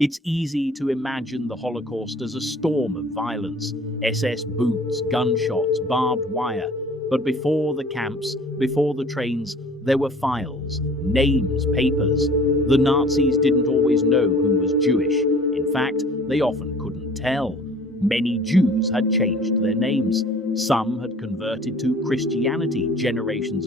It's easy to imagine the Holocaust as a storm of violence, SS boots, gunshots, barbed wire. But before the camps, before the trains, there were files, names, papers. The Nazis didn't always know who was Jewish. In fact, they often couldn't tell. Many Jews had changed their names. Some had converted to Christianity generations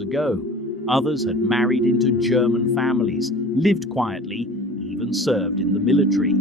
ago. Others had married into German families, lived quietly, even served in the military.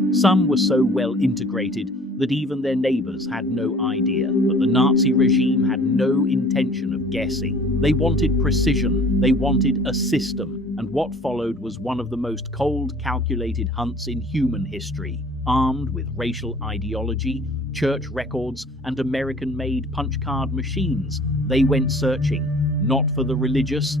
Some were so well integrated that even their neighbors had no idea. But the Nazi regime had no intention of guessing. They wanted precision, they wanted a system, and what followed was one of the most cold, calculated hunts in human history. Armed with racial ideology, church records, and American-made punch-card machines, they went searching, not for the religious,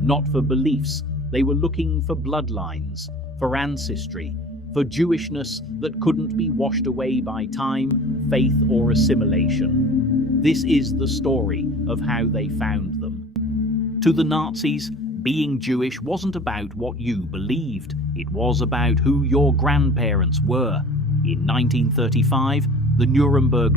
not for beliefs. They were looking for bloodlines, for ancestry, for Jewishness that couldn't be washed away by time, faith, or assimilation. This is the story of how they found them. To the Nazis, being Jewish wasn't about what you believed. It was about who your grandparents were. In 1935, the Nuremberg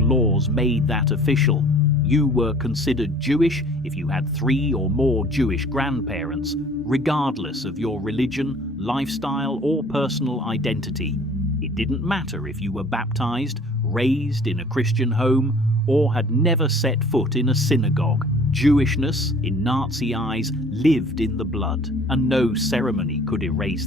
laws made that official. You were considered Jewish if you had 3 or more Jewish grandparents, regardless of your religion, lifestyle, or personal identity. It didn't matter if you were baptized, raised in a Christian home, or had never set foot in a synagogue. Jewishness, in Nazi eyes, lived in the blood, and no ceremony could erase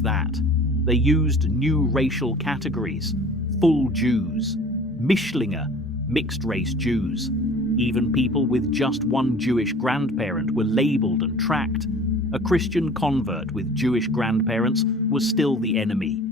that. They used new racial categories: full Jews, Mischlinge, mixed-race Jews. Even people with just one Jewish grandparent were labeled and tracked. A Christian convert with Jewish grandparents was still the enemy.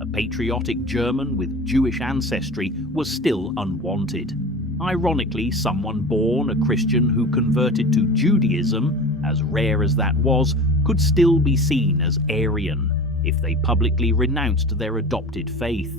A patriotic German with Jewish ancestry was still unwanted. Ironically, someone born a Christian who converted to Judaism, as rare as that was, could still be seen as Aryan if they publicly renounced their adopted faith.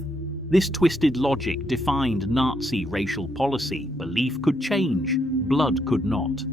This twisted logic defined Nazi racial policy. Belief could change, blood could not.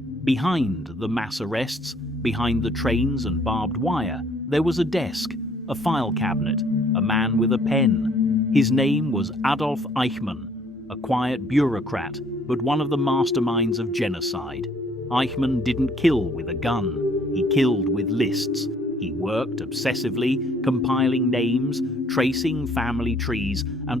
Behind the mass arrests, behind the trains and barbed wire, there was a desk, a file cabinet, a man with a pen. His name was Adolf Eichmann, a quiet bureaucrat, but one of the masterminds of genocide. Eichmann didn't kill with a gun, he killed with lists. He worked obsessively, compiling names, tracing family trees, and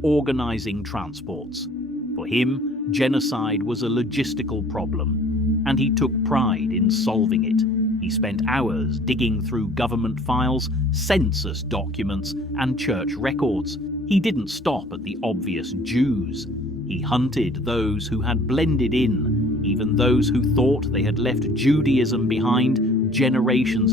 organizing transports. For him, genocide was a logistical problem, and he took pride in solving it. He spent hours digging through government files, census documents, and church records. He didn't stop at the obvious Jews. He hunted those who had blended in, even those who thought they had left Judaism behind generations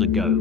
ago.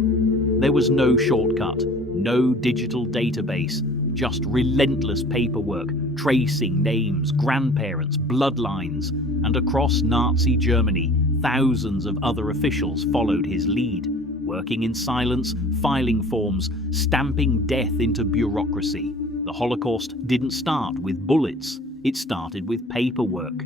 There was no shortcut, no digital database, just relentless paperwork, tracing names, grandparents, bloodlines, and across Nazi Germany, thousands of other officials followed his lead, working in silence, filing forms, stamping death into bureaucracy. The Holocaust didn't start with bullets, it started with paperwork.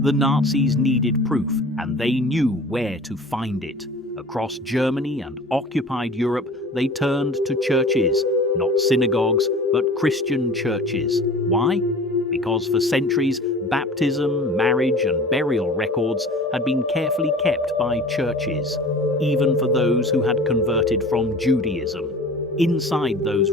The Nazis needed proof, and they knew where to find it. Across Germany and occupied Europe, they turned to churches, not synagogues, but Christian churches. Why? Because for centuries, baptism, marriage, and burial records had been carefully kept by churches, even for those who had converted from Judaism. Inside those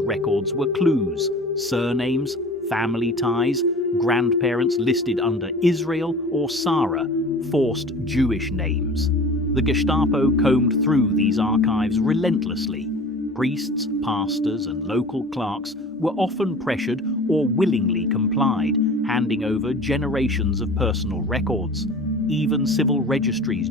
records were clues, surnames, family ties, grandparents listed under Israel or Sarah, forced Jewish names. The Gestapo combed through these archives relentlessly. Priests, pastors, and local clerks were often pressured or willingly complied, handing over generations of personal records. Even civil registries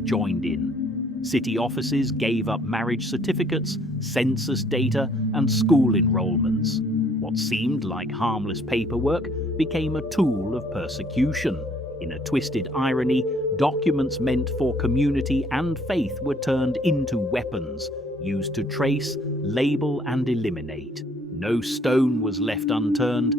joined in. City offices gave up marriage certificates, census data, and school enrollments. What seemed like harmless paperwork became a tool of persecution. In a twisted irony, documents meant for community and faith were turned into weapons, used to trace, label, and eliminate. No stone was left unturned.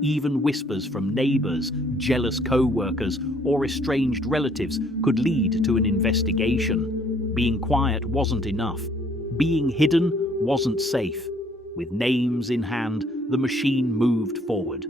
Even whispers from neighbors, jealous co-workers, or estranged relatives could lead to an investigation. Being quiet wasn't enough. Being hidden wasn't safe. With names in hand, the machine moved forward.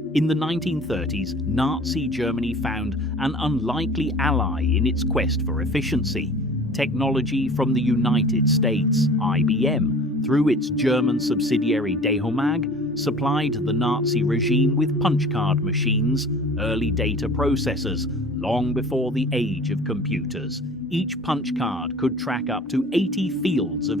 In the 1930s, Nazi Germany found an unlikely ally in its quest for efficiency. Technology from the United States, IBM, through its German subsidiary Dehomag, supplied the Nazi regime with punch card machines, early data processors, long before the age of computers. Each punch card could track up to 80 fields of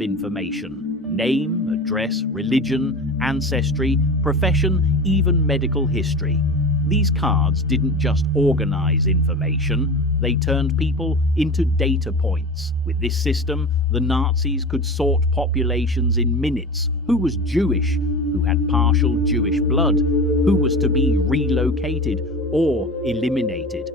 information: name, address, religion, ancestry, profession, even medical history. These cards didn't just organize information, they turned people into data points. With this system, the Nazis could sort populations in minutes: who was Jewish, who had partial Jewish blood, who was to be relocated or eliminated.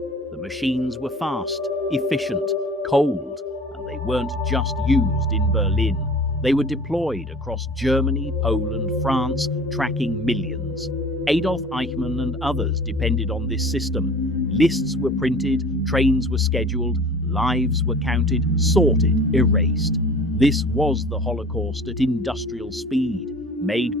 The machines were fast, efficient, cold, and they weren't just used in Berlin. They were deployed across Germany, Poland, France, tracking millions. Adolf Eichmann and others depended on this system. Lists were printed, trains were scheduled, lives were counted, sorted, erased. This was the Holocaust at industrial speed, made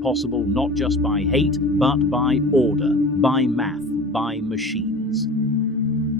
possible not just by hate, but by order, by math, by machines.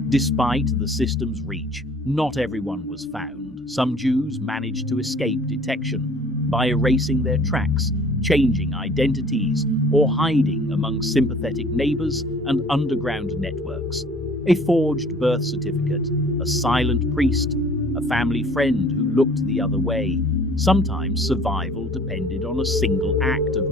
Despite the system's reach, not everyone was found. Some Jews managed to escape detection by erasing their tracks, changing identities, or hiding among sympathetic neighbors and underground networks. A forged birth certificate, a silent priest, a family friend who looked the other way. Sometimes survival depended on a single act of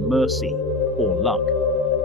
mercy or luck.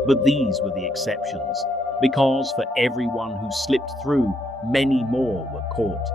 But these were the exceptions, because for everyone who slipped through, many more were caught.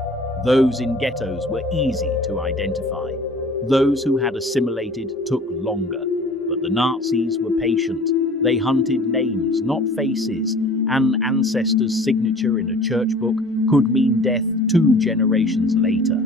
Those in ghettos were easy to identify. Those who had assimilated took longer, but the Nazis were patient. They hunted names, not faces. An ancestor's signature in a church book could mean death 2 generations later.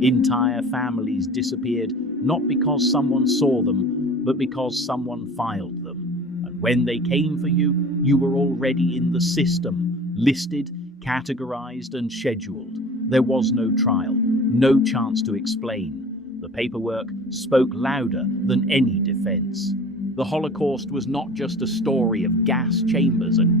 Entire families disappeared, not because someone saw them, but because someone filed them. And when they came for you, you were already in the system, listed, categorized, and scheduled. There was no trial, no chance to explain. The paperwork spoke louder than any defense. The Holocaust was not just a story of gas chambers and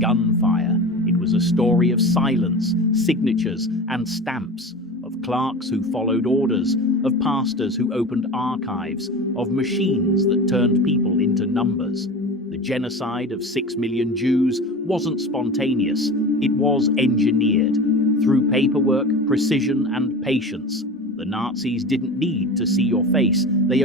gunfire. It was a story of silence, signatures, and stamps, of clerks who followed orders, of pastors who opened archives, of machines that turned people into numbers. The genocide of 6 million Jews wasn't spontaneous. It was engineered. Through paperwork, precision, and patience. The Nazis didn't need to see your face, they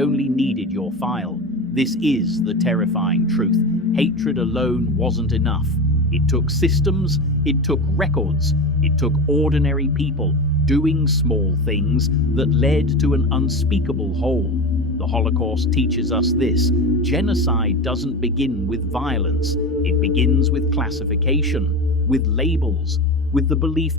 only needed your file. This is the terrifying truth. Hatred alone wasn't enough. It took systems, it took records, it took ordinary people doing small things that led to an unspeakable whole. The Holocaust teaches us this: genocide doesn't begin with violence, it begins with classification, with labels, with the belief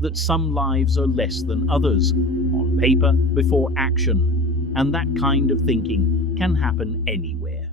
that some lives are less than others, on paper before action. And that kind of thinking can happen anywhere.